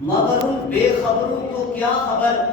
مگر ان بے خبروں کو کیا خبر،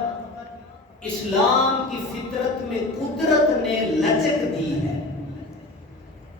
اسلام کی فطرت میں قدرت نے لچک دی ہے،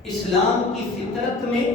اسلام کی فطرت میں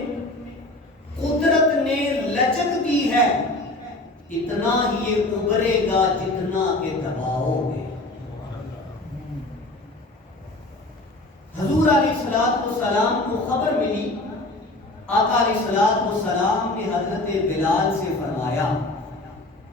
قدرت نے لچک دی ہے، اتنا ہی یہ ابھرے گا جتنا کہ دباؤ گے۔ حضور علیہ السلام کو خبر ملی، آقا علیہ السلام نے حضرت بلال سے فرمایا،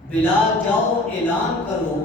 بلال جاؤ اعلان کرو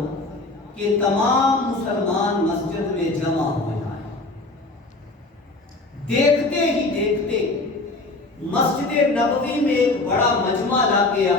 کہ تمام مسلمان مسجد میں جمع ہو جائیں۔ دیکھتے ہی دیکھتے مسجد نبوی میں ایک بڑا مجمع لگ گیا،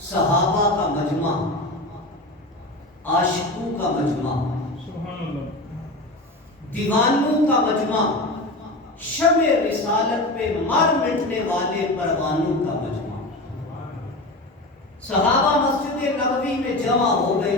صحابہ کا مجمع، عاشقوں کا مجمع، دیوانوں کا مجمع، شمع رسالت پہ مر مٹنے والے پروانوں کا مجمع۔ صحابہ مسجد نبوی میں جمع ہو گئے،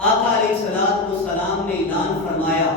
آقا علیہ السلام نے اعلان فرمایا،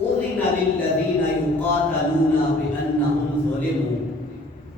اذن للذین یقاتلون بانہم ظلموا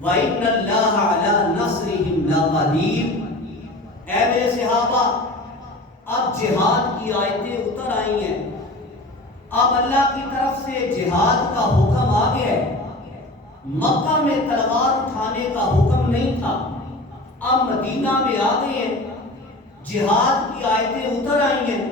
وان اللہ علی نصرہم لقدیر۔ اے میرے صحابہ، اب جہاد کی آیتیں اتر آئی ہیں، اب اللہ کی طرف سے جہاد کا حکم آ گیا ہے۔ مکہ میں تلوار اٹھانے کا حکم نہیں تھا، اب مدینہ میں آ گئے ہیں، جہاد کی آیتیں اتر آئی ہیں۔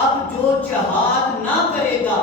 اب جو جہاد نہ کرے گا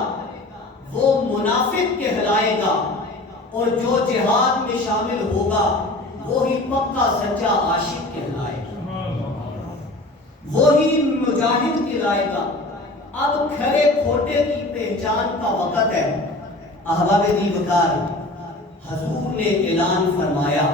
وہ منافق کہلائے گا، اور جو جہاد میں شامل ہوگا وہی پکا سچا عاشق کہلائے گا، وہی مجاہد کہلائے گا۔ اب کھرے کھوٹے کی پہچان کا وقت ہے۔ احباب دیوکار، حضور نے اعلان فرمایا،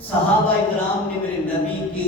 صحابہ اکرام نے میرے نبی کی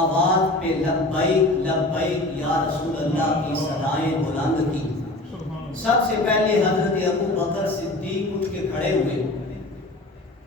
آواز پہ لبیک لبیک یا رسول اللہ کی صدائیں بلند کی۔ سب سے پہلے حضرت ابو بکر صدیق اٹھ کے کھڑے ہوئے،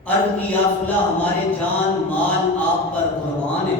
عرض کی یا رسول اللہ، ہمارے جان مال آپ پر قربان ہے۔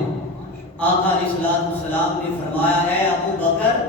آقا علیہ السلام نے فرمایا، ہے ابو بکر،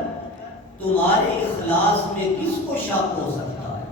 تمہارے اخلاص میں کس کو شک ہو سکتا ہے؟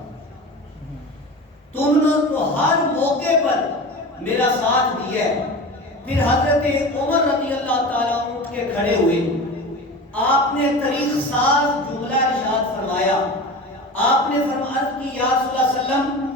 تم نے تو ہر موقع پر میرا ساتھ دیا ہے۔ پھر حضرت عمر رضی اللہ تعالیٰ اٹھ کے کھڑے ہوئے، آپ نے طریق ساز جملہ ارشاد فرمایا، آپ نے فرمایا کہ یا رسول اللہ صلی اللہ علیہ وسلم،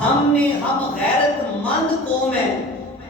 ہم غیرت مند قوم ہیں،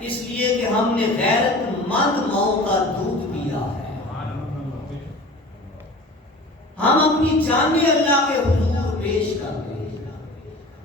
اس لیے کہ ہم نے غیرت مند ماؤں کا دودھ پیا ہے، ہم اپنی جانیں اللہ کے حضور پیش کرتے ہیں۔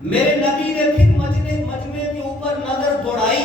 میرے نبی نے پھر مجمع کے اوپر نظر دوڑائی،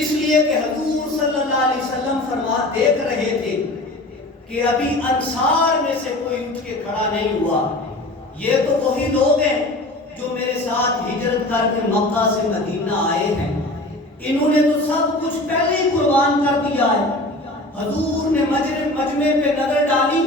اس لیے کہ حضور صلی اللہ علیہ وسلم دیکھ رہے تھے کہ ابھی انصار میں سے کوئی اٹھ کے کھڑا نہیں ہوا، یہ تو وہی لوگ ہیں جو میرے ساتھ ہجرت کر کے مکہ سے مدینہ آئے ہیں، انہوں نے تو سب کچھ پہلے ہی قربان کر دیا ہے۔ حضور نے مجمع پہ نظر ڈالی،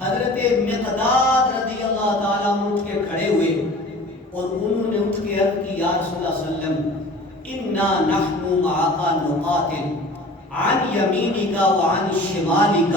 حضرت مقداد رضی اللہ تعالیٰ اٹھ کے کھڑے ہوئے اور انہوں نے اٹھ کے عرض کی، یا رسول اللہ صلی اللہ علیہ وسلم، انا نحن معك نقاتل عن يمينك وعن شمالك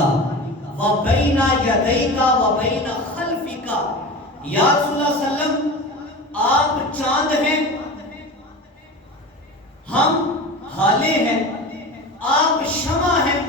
وبين يديك وبين خلفك۔ یا رسول اللہ صلی اللہ علیہ وسلم، آپ چاند ہیں، ہم ہالے ہیں، آپ شمع ہیں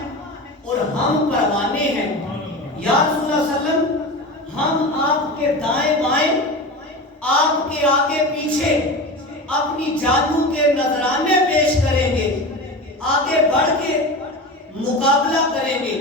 اور ہم پروانے ہیں۔ یا رسول اللہ صلی اللہ علیہ وسلم، ہم آپ کے دائیں بائیں، آپ کے آگے پیچھے اپنی جادو کے نذرانے پیش کریں گے، آگے بڑھ کے مقابلہ کریں گے۔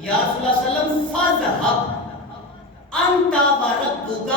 یا رسول اللہ صلی اللہ علیہ وسلم، فَاذْهَبْ أَنْتَ وَرَبُّكَ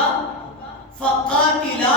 فَقَاتِلَا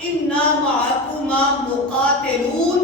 إِنَّا مَعَكُمَا مُقَاتِلُونَ۔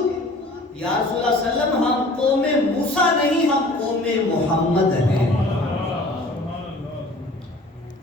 یا رسول اللہ صلی اللہ علیہ وسلم، ہم قوم موسیٰ نہیں، ہم قوم محمد ہیں،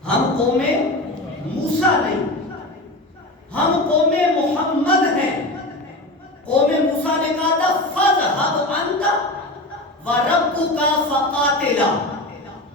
ہم قوم موسیٰ نہیں، ہم قوم محمد ہیں۔ قوم موسیٰ نے کہا تھا فَاذْهَبْ أَنْتَ وَرَبُّكَ فَقَاتِلَا،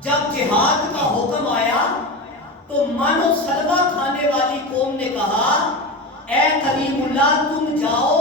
جب جہاد کا حکم آیا تو مانو سلوہ کھانے والی قوم نے کہا، اے کلیم اللہ، تم جاؤ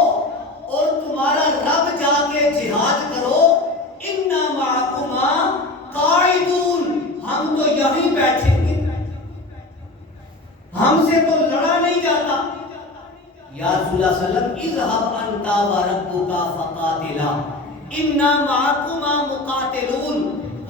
اور تمہارا رب جا کے جہاد کرو، اِنَّا مَعَكُمَا قَاعِدُونَ، ہم تو یہیں بیٹھیں گے، ہم سے تو لڑا نہیں جاتا۔ یا رسول اللہ صلی اللہ علیہ وسلم، اذهب انت ربک فقاتلا انا معکما مقاتلون۔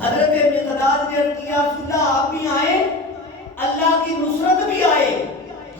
حضرت مقداد نے عرض کیا رسول اللہ آپ بھی آئیں، اللہ کی نصرت بھی آئے،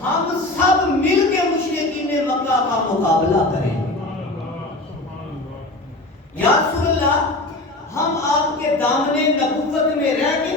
ہم سب مل کے مشرکین مکہ کا مقابلہ کریں۔ یا رسول اللہ ہم آپ کے دامن نبوت میں رہ کے،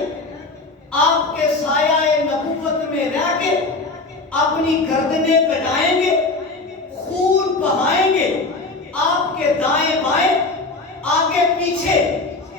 آپ کے سایہ نبوت میں رہ کے اپنی گردنیں کٹائیں گے، خون بہائیں گے، آپ کے دائیں بائیں آگے پیچھے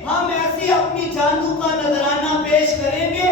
ہم ایسی اپنی جانوں کا نذرانہ پیش کریں گے،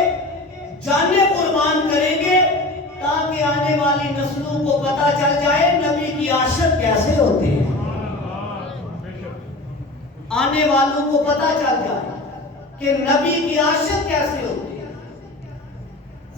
جانیں قربان کریں گے، تاکہ آنے والی نسلوں کو پتہ چل جائے نبی کی عاشق کیسے ہوتے ہیں، آنے والوں کو پتہ چل جائے کہ نبی کی عاشق کیسے ہوتے ہیں۔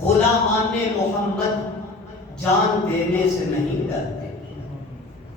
غلامان محمد جان دینے سے نہیں ڈرتے،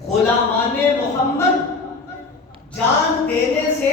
غلامان محمد جان دینے سے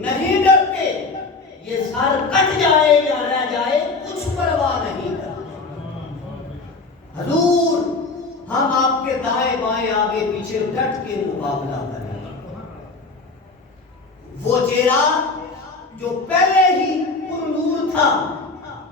نہیں ڈرتے، یہ سر کٹ جائے یا رہ جائے کچھ پرواہ نہیں کرتے۔ حضور ہم آپ کے دائیں بائیں آگے پیچھے ڈٹ کے مقابلہ کریں۔ وہ چہرہ جو پہلے ہی پر نور تھا،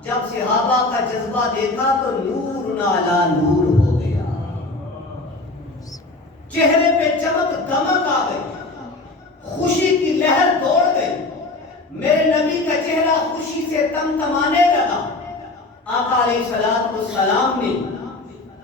جب صحابہ کا جذبہ دیکھا تو نور نالا نور ہو گیا، چہرے پہ چمک دمک آ گئی، خوشی کی لہر دوڑ گئی، میرے نبی کا چہرہ خوشی سے تمتمانے لگا۔ آقا علیہ السلام نے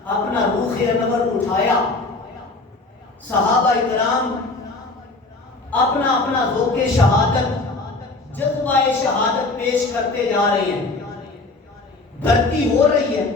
اپنا روح انور اٹھایا، صحابہ کرام اپنا اپنا ذوق شہادت، جذبہ شہادت پیش کرتے جا رہے ہیں، بھرتی ہو رہی ہے۔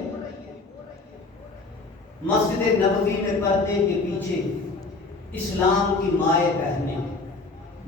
مسجد نبوی میں پردے کے پیچھے اسلام کی مائیں بہنیں،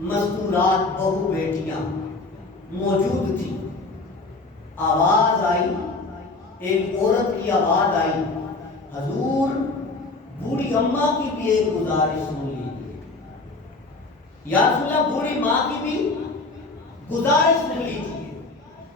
مستورات بہو بیٹیاں موجود تھی۔ آواز آئی، ایک عورت کی آواز آئی، حضور بوڑھی اماں کی بھی ایک گزارش سن لیجیے۔ یا رسول اللہ بوڑھی ماں کی بھی گزارش سن لیجیے۔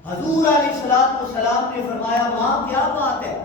حضور علیہ السلام نے فرمایا ماں کیا بات ہے؟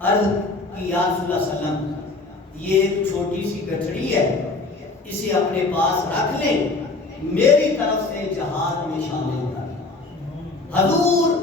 عرض کی یا رسول اللہ صلی اللہ علیہ وسلم یہ ایک چھوٹی سی گٹھڑی ہے، اسے اپنے پاس رکھ لیں، میری طرف سے جہاد میں شامل کر لیں۔ حضور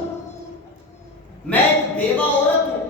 میں ایک بیوہ عورت ہوں،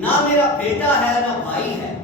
نہ میرا بیٹا ہے نہ بھائی ہے،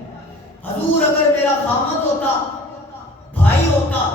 حضور اگر میرا خامد ہوتا، بھائی ہوتا،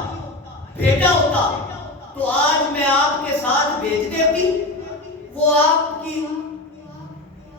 بیٹا ہوتا تو آج میں آپ کے ساتھ بھیج دیتی، وہ آپ کی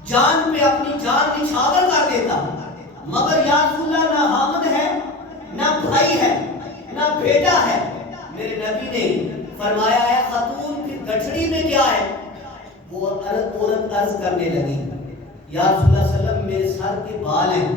جان پہ اپنی جان نچھاور کر دیتا، مگر یا رسول اللہ نہ حامد ہے، نہ بھائی ہے، نہ بیٹا ہے۔ میرے نبی نے فرمایا ہے خاتون کی گٹھڑی میں کیا ہے؟ وہ عورت عرض کرنے لگی یا رسول اللہ صلی اللہ علیہ وسلم میرے سر کے بال ہیں،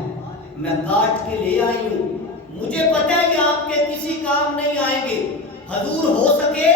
میں کاٹ کے لے آئی ہوں، مجھے پتہ ہے کہ آپ کے کسی کام نہیں آئیں گے، حضور ہو سکے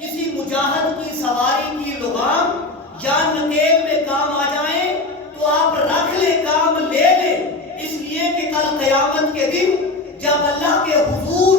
کسی مجاہد کی سواری کی لغام یا نکیل میں کام آ جائیں تو آپ رکھ لیں، کام لے لیں، اس لیے کہ کل قیامت کے دن جب اللہ کے حضور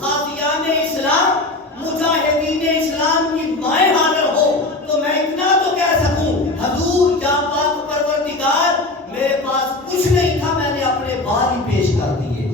غازیان اسلام، مجاہدین اسلام کی مائیں حاضر ہو تو میں اتنا تو کہہ سکوں حضور یا پاک پروردگار میرے پاس کچھ نہیں تھا، میں نے اپنے بال ہی پیش کر دیے،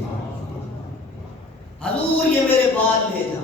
حضور یہ میرے بال لے جائیں۔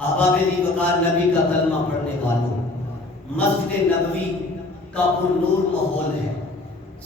احباب دی وقار نبی کا کلمہ پڑھنے والوں، مسجد نبوی کا پر نور ماحول ہے۔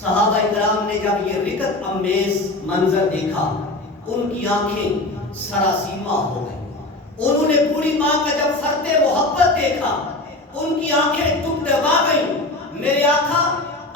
صحابہ کرام نے جب یہ رکت امیز منظر دیکھا ان کی آنکھیں سراسیمہ ہو گئی، انہوں نے بوڑھی ماں کا جب فرد محبت دیکھا ان کی آنکھیں ڈبڈبا گئیں، میرے آقا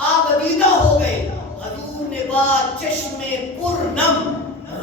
آبدیدہ ہو گئے۔ حضور نے بعد چشمے پر نم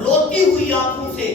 روتی ہوئی آنکھوں سے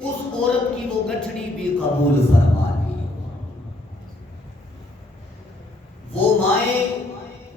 اس عورت کی وہ گٹھڑی بھی قبول فرما لی۔ وہ مائیں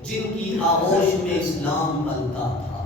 جن کی آغوش میں اسلام پلتا تھا،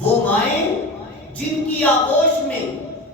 وہ مائیں جن کی آغوش میں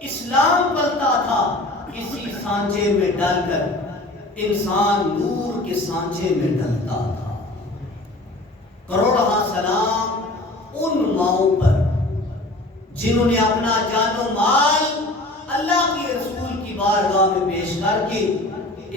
اسلام پلتا تھا، اسی سانچے میں ڈل کر انسان نور کے سانچے میں ڈلتا تھا۔ کروڑہ سلام ان ماؤں پر جنہوں نے اپنا جان و مال اللہ کے رسول کی بارگاہ میں پیش کر کے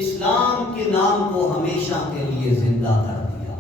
اسلام کے نام کو ہمیشہ کے لیے زندہ کر دیا۔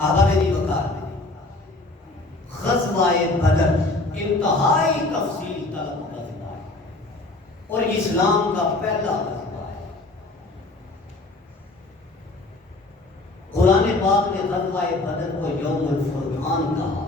احباب دی وقار غزوہ بدر انتہائی تفصیل طلب غزوہ ہے اور اسلام کا پہلا غزوہ ہے۔ قرآن پاک نے غزوہ بدر کو یوم الفرقان کہا۔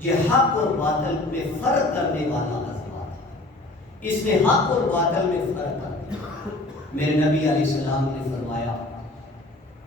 یہ حق اور باطل میں فرق کرنے والا غزوہ ہے، اس نے حق اور باطل میں فرق کر دیا۔ میرے نبی علیہ السلام نے فرمایا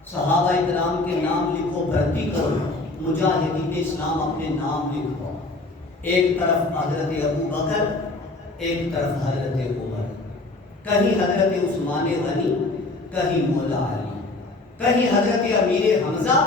صحابہ کرام کے نام لکھو، بھرتی کرو، مجاہدین اسلام اپنے نام لکھو، ایک طرف حضرت ابو بکر، ایک طرف حضرت عمر، کہیں حضرت عثمان غنی، کہیں مولا علی، کہیں حضرت امیر حمزہ،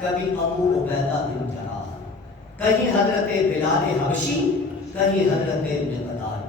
کبھی ابو عبیدہ بن جراح، کہیں حضرت بلال حبشی، کہیں حضرت مقداد،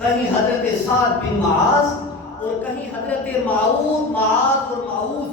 کہیں حضرت سعد بن معاذ، اور کہیں حضرت معاذ اور معوذ،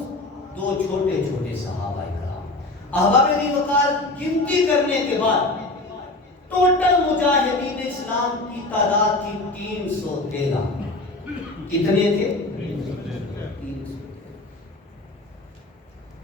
دو چھوٹے چھوٹے صحابہ کرام۔ احباب دین وقار گنتی کرنے کے بعد ٹوٹل مجاہدین اسلام کی تعداد تھی 313۔ کتنے تھے؟ 313۔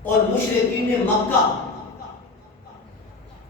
اور مشرکین مکہ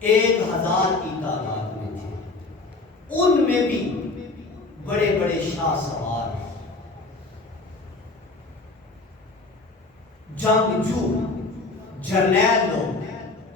1000 کی تعداد میں تھے، ان میں بھی بڑے بڑے شاہ سوار، جنگجو، جرنیل لوگ،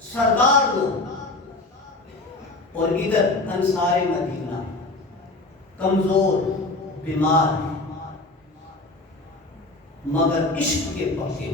سردار لوگ، اور ادھر انصار مدینہ کمزور، بیمار، مگر عشق کے پکے۔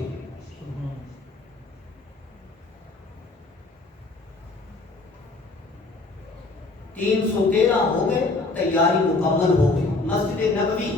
313 ہو گئے، تیاری مکمل ہو گئی۔ مسجد نبوی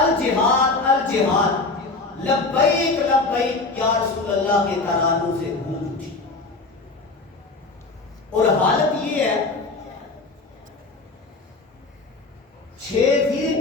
الجہاد الجہاد، لبیک لبیک یا رسول اللہ کے ترانوں سے گونج اٹھی۔ اور حالت یہ ہے 6 تیر،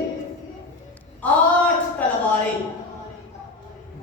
8 تلواریں،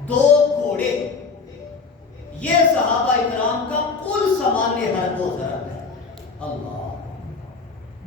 2 گھوڑے، یہ صحابہ اکرام کا کل سامان حرب و ضرب ہے۔ اللہ،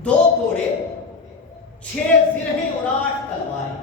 2 گھوڑے، 6 زرہیں اور 8 تلواریں،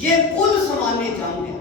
یہ کل سامان جنگ ہے۔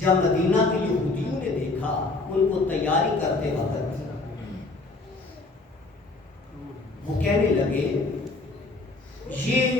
جب مدینہ کے یہودیوں نے دیکھا ان کو تیاری کرتے وقت، وہ کہنے لگے یہ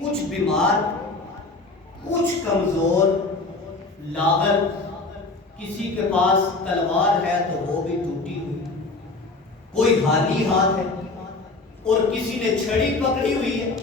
کچھ بیمار، کچھ کمزور، لاغر، کسی کے پاس تلوار ہے تو وہ بھی ٹوٹی ہوئی، کوئی خالی ہاتھ ہے، اور کسی نے چھڑی پکڑی ہوئی ہے،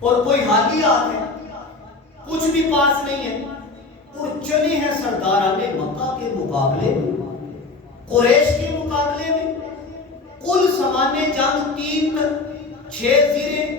اور کوئی خالی ہاتھ ہے، کچھ بھی پاس نہیں ہے، اور چلے ہیں سرداران مکہ کے مقابلے میں، قریش کے مقابلے میں۔ کل سامان جنگ 3، 6 زرہیں،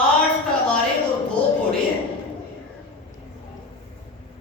8 تلواریں اور 2 گھوڑے ہیں۔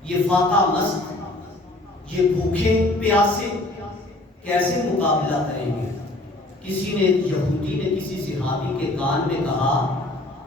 یہ فاقہ مست، یہ بھوکے پیاسے کیسے مقابلہ کریں گے؟ کسی نے، یہودی نے کسی صحابی کے کان میں کہا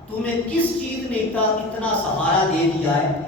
تمہیں کس چیز نے اتنا سہارا دے دیا ہے؟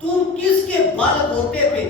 تم کس کے بل بوتے پہ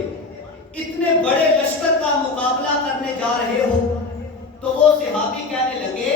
اتنے بڑے لشکر کا مقابلہ کرنے جا رہے ہو؟ تو وہ صحابی کہنے لگے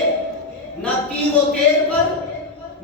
نہ تیر و تیر پر،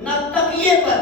نہ تکیے پر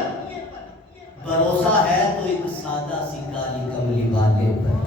بھروسہ ہے تو ایک سادہ سی کالی کملی والے پر۔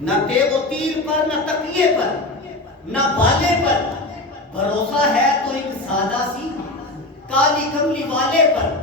نہ تیر و تیر پر، نہ تکیے پر، نہ بالے پر بھروسہ ہے تو ایک سادہ سی کالی کملی والے پر۔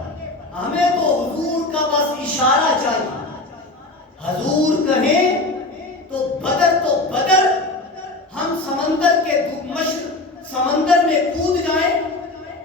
ہمیں تو حضور کا بس اشارہ چاہیے، حضور کہیں تو بدر، ہم سمندر کے سمندر میں کود جائیں،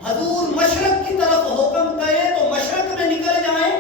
حضور مشرق کی طرف حکم کرے تو مشرق میں نکل جائیں،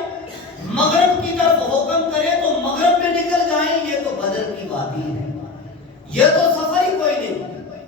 مغرب کی طرف حکم کرے تو مغرب میں نکل جائیں۔ یہ تو بدر کی وادی ہے، یہ تو سفر ہی کوئی نہیں۔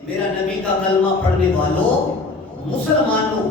میرا نبی کا کلمہ پڑھنے والوں، مسلمانوں،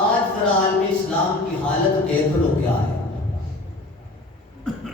آج ذرا عالم اسلام کی حالت دیکھ لو کیا ہے۔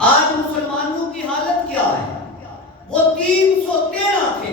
آج مسلمانوں کی حالت کیا ہے؟ وہ 313 تھے،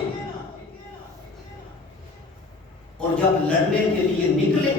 اور جب لڑنے کے لیے نکلے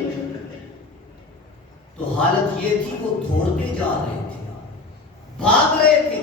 تو حالت یہ تھی وہ دوڑتے جا رہے تھے، بھاگ رہے تھے،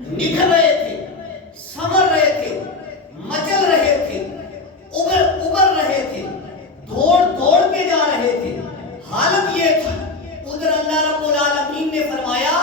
نکل رہے تھے، سمر رہے تھے، مچل رہے تھے، ابر رہے تھے، دوڑ کے جا رہے تھے۔ حالت یہ تھی، ادھر اللہ رب العالمین نے فرمایا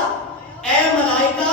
اے ملائکہ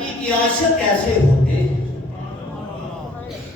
نبی کی عاشق ایسے ہوتے ہیں،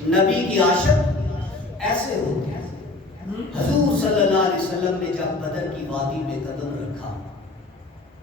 نبی کی عاشق ایسے ہوتے ہیں۔ حضور صلی اللہ علیہ وسلم نے جب بدر کی وادی میں قدم رکھا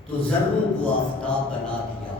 تو ذروں کو آفتاب بنا دیا،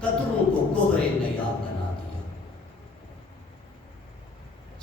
قطروں کو گوہر نیاب بنا دیا،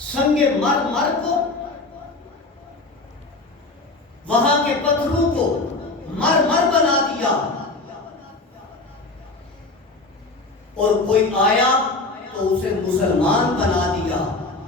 سنگ مر کو، وہاں کے پتھروں کو مر بنا دیا، اور کوئی آیا تو اسے مسلمان بنا دیا،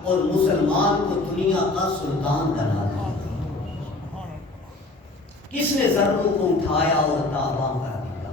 اور مسلمان کو دنیا کا سلطان بنا دیا۔ کس نے ذروں کو اٹھایا اور تاباں کر دیا؟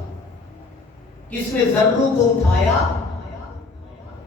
کس نے ذروں کو اٹھایا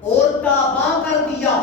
اور تاباں کر دیا؟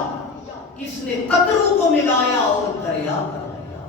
کس نے قطروں کو ملایا اور دریا کر دیا؟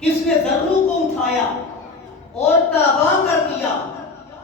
کس نے ذروں کو اٹھایا اور تاباں کر دیا؟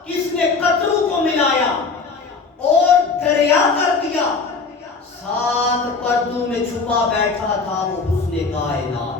کس نے قطروں کو ملایا اور دریا کر دیا؟ 7 پردوں میں چھپا بیٹھا تھا وہ حسن کائنات،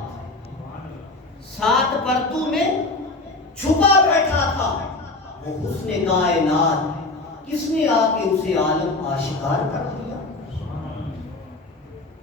7 پردوں میں چھپا بیٹھا تھا وہ حسن کائنات، کس نے آ کے اسے عالم آشکار کر دیا؟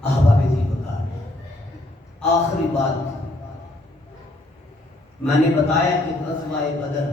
احباب ذی وقار، آخری بات میں نے بتایا کہ غزوہ بدر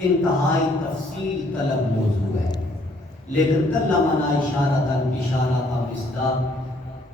انتہائی تفصیل طلب موضوع ہے، لیکن کلمنا اشارۃ بشارۃ مصداق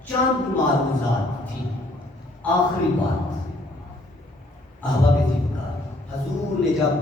چند معروضات تھی۔ آخری بات، احباب ذی وقار، حضور نے جب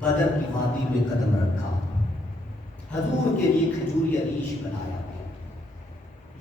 بدر کی وادی میں قدم رکھا، حضور کے لیے کھجوری عریش بنایا گیا،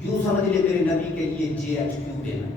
یوں سمجھ لے میرے نبی کے لیے JHQ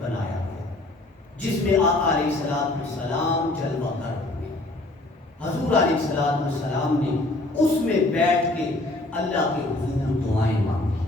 بنایا گیا، جس میں آقا علیہ السلام جلوہ گر ہوئے۔ حضور علیہ السلام نے اس میں بیٹھ کے اللہ کے حضور دعائیں مانگی،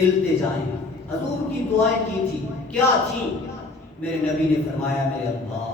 التجائیں، حضور کی دعائیں کی تھی، کیا تھی؟ میرے نبی نے فرمایا میرے اللہ،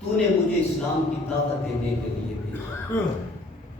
تو نے مجھے اسلام کی دعوت دینے کے لیے بھیجا،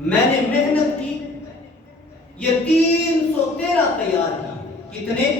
میں نے محنت کی، یہ 313 تیار کی، کتنے؟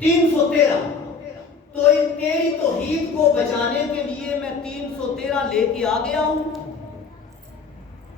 313، تو تیری توحید کو بچانے کے لیے میں 313 لے کے آ گیا ہوں۔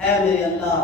اے میرے اللہ،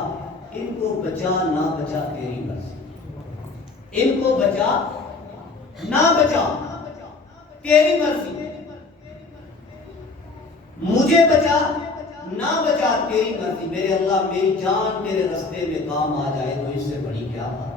ان کو بچا نہ بچا تیری مرضی، ان کو بچا نہ بچا تیری مرضی، مجھے بچا نہ بچا تیری مرضی۔ میرے اللہ، میری جان تیرے رستے میں کام آ جائے تو اس سے بڑی کیا بات؟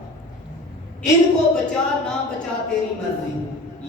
ان کو بچا نہ بچا تیری مرضی،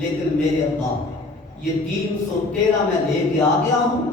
لیکن میرے اللہ یہ 313 میں لے کے آ گیا ہوں،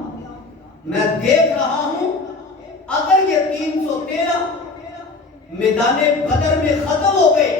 میں دیکھ رہا ہوں اگر یہ 313 میدان بدر میں ختم ہو گئے،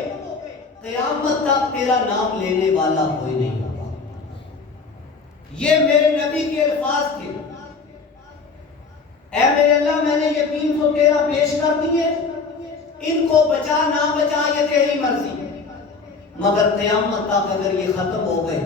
قیامت تک تیرا نام لینے والا کوئی نہیں ہوگا۔ یہ میرے نبی کے الفاظ تھے، اے میرے اللہ، میں نے یہ 313 پیش کر دیے، ان کو بچا نہ بچا یہ تیری مرضی، مگر قیامت تک اگر یہ ختم ہو گئے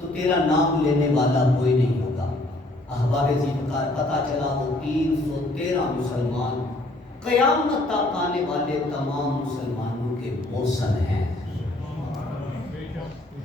تو تیرا نام لینے والا کوئی نہیں ہوگا۔ احباب ذی وقار، پتہ چلا وہ 313 مسلمان قیامت تک آنے والے تمام مسلمانوں کے محسن ہیں۔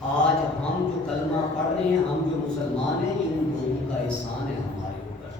آج ہم جو کلمہ پڑھ رہے ہیں، ہم جو مسلمان ہیں، یہ ان لوگوں کا احسان ہے ہمارے اوپر۔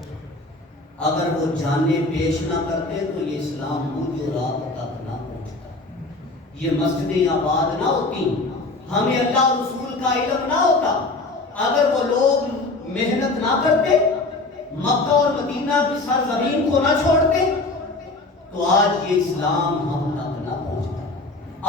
اگر وہ جانیں پیش نہ کرتے تو یہ اسلام مجھ اور آپ تک نہ پہنچتا، یہ مسجدیں آباد نہ ہوتی، ہمیں اللہ رسول کا علم نہ ہوتا، اگر وہ لوگ محنت نہ کرتے، مکہ اور مدینہ کی سرزمین کو نہ چھوڑتے، تو آج یہ اسلام ہم تک نہ پہنچتا۔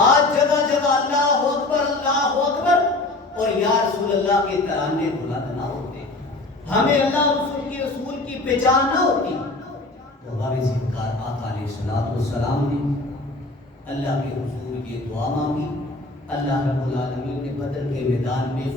آج جگہ جگہ اللہ اکبر اور یا رسول اللہ کے ترانے بلند نہ ہوتے، ہمیں اللہ رسول کی پہچان نہ ہوتی۔ تو ہمارے ذکر آقا علیہ السلام نے اللہ کے حضور یہ دعا مانگی، اللہ رب العالمین نے بدر کے میدان میں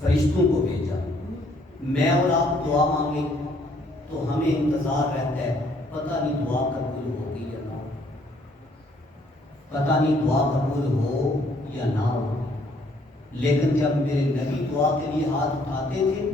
فرشتوں کو بھیجا۔ میں اور آپ دعا مانگیں تو ہمیں انتظار رہتا ہے، پتہ نہیں دعا قبول ہوگی یا نہ ہو، پتہ نہیں دعا قبول ہو یا نہ ہو۔ لیکن جب میرے نبی دعا کے لیے ہاتھ اٹھاتے تھے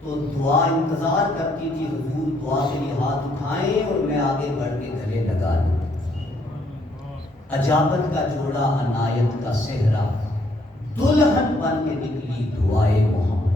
تو دعا انتظار کرتی تھی، حضور دعا کے لیے ہاتھ اٹھائیں اور میں آگے بڑھ کے گلے لگا لوں۔ اجابت کا جوڑا، عنایت کا صحرا، دلہن بن کے نکلی دعائے محمد۔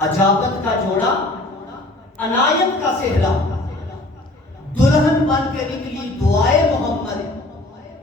اجابت کا جوڑا، عنایت کا صحرا، دلہن بن کے نکلی دعائے محمد،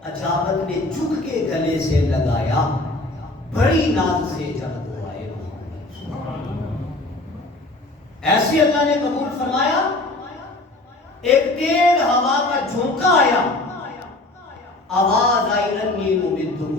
اجابت نے جھک کے گلے سے لگایا، بڑی ناز سے جب دعائے محمد۔ ایسی اللہ نے قبول فرمایا۔ ایک تیز ہوا کا جھونکا آیا، آواز آئی انی ممدکم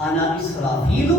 انا اسرافیل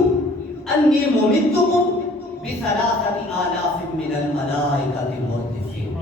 انی ممدکم بثلاثۃ آلاف من الملائکۃ مردفین۔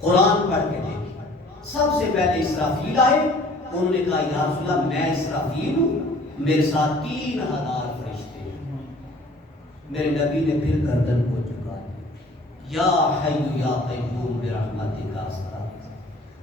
قرآن پڑھ کے دیکھیں، سب سے پہلے اسرافیل آئے، انہوں نے کہا یا رسول اللہ میں اسرافیل ہوں، میرے ساتھ 3000 فرشتے ہیں۔ میرے نبی نے پھر گردن کو جھکا دیا، یا حی یا قیوم برحمتک استغیث۔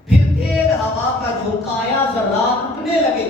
پھر تیز ہوا کا جھونکا آیا، ذرات اٹھنے لگے،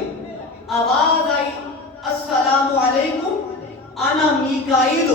آواز آئی السلام علیکم انا میکائیل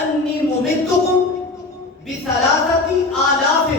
انی ممدکم بثلاثۃ آلاف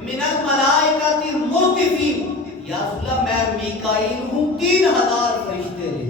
من الملائکۃ مردفین۔ یا رسول اللہ میں میکائیل ہوں، 3000 فرشتے لے۔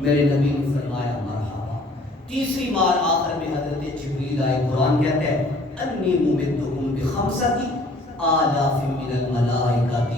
میرے نبی نے فرمایا مرحبا۔ تیسری بار آخر میں حضرت جبریل آئے، قرآن کہتا ہے انی ممدکم بخمسۃ آلاف من الملائکۃ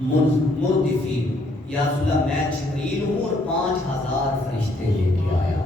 مردفین۔ یا رسول اللہ میں جبریل ہوں اور 5000 فرشتے لے کے آیا،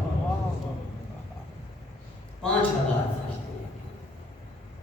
5000 فرشتے لے کے۔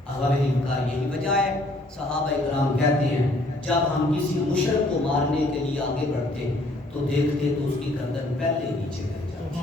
اب ان کا یہی وجہ ہے، صحابہ کرام کہتے ہیں جب ہم کسی مشرک کو مارنے کے لیے آگے بڑھتے تو دیکھتے تو اس کی گردن پہلے نیچے گر جاتی۔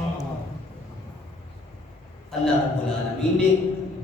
اللہ رب العالمین نے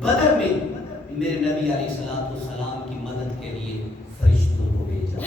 بدر میں میرے نبی علیہ السلام کی مدد کے لیے فرشتوں کو بھیجا۔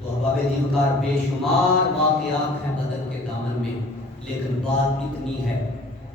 تو احباب دیوکار بے شمار واقعات ہیں بدر کے دامن میں، لیکن بات اتنی ہے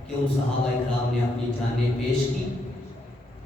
کہ ان صحابہ کرام نے اپنی جانیں پیش کی،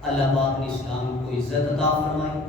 اللہ پاک نے اسلام کو عزت عطا فرمائی۔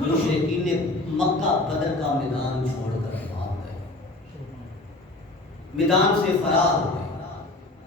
مشرکین نے مکہ بدر کا میدان چھوڑ کر بھاگ گئے، میدان سے فرار ہو گئے،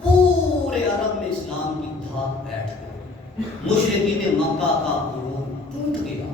پورے عرب میں اسلام کی دھاک بیٹھ گئی، مشرکین مکہ کا غرور ٹوٹ گیا۔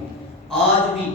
آج بھی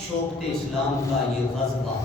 شوکت اسلام کا یہ غزوہ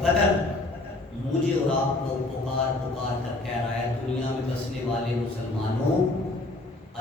بدر مجھے اور آپ کو پکار پکار کر کہہ رہا ہے، دنیا میں بسنے والے مسلمانوں،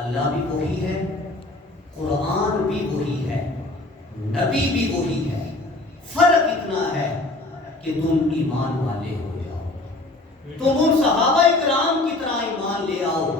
اللہ بھی وہی ہے، قرآن بھی وہی ہے، نبی بھی وہی ہے، فرق اتنا ہے کہ تم ایمان والے ہو جاؤ، تم ان صحابہ کرام کی طرح ایمان لے آؤ۔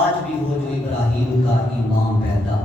آج بھی ہو جو ابراہیم کا ایمان پیدا،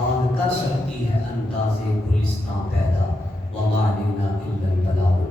آگ کر سکتی ہے انداز گلستان پیدا، وما علینا الا البلاغ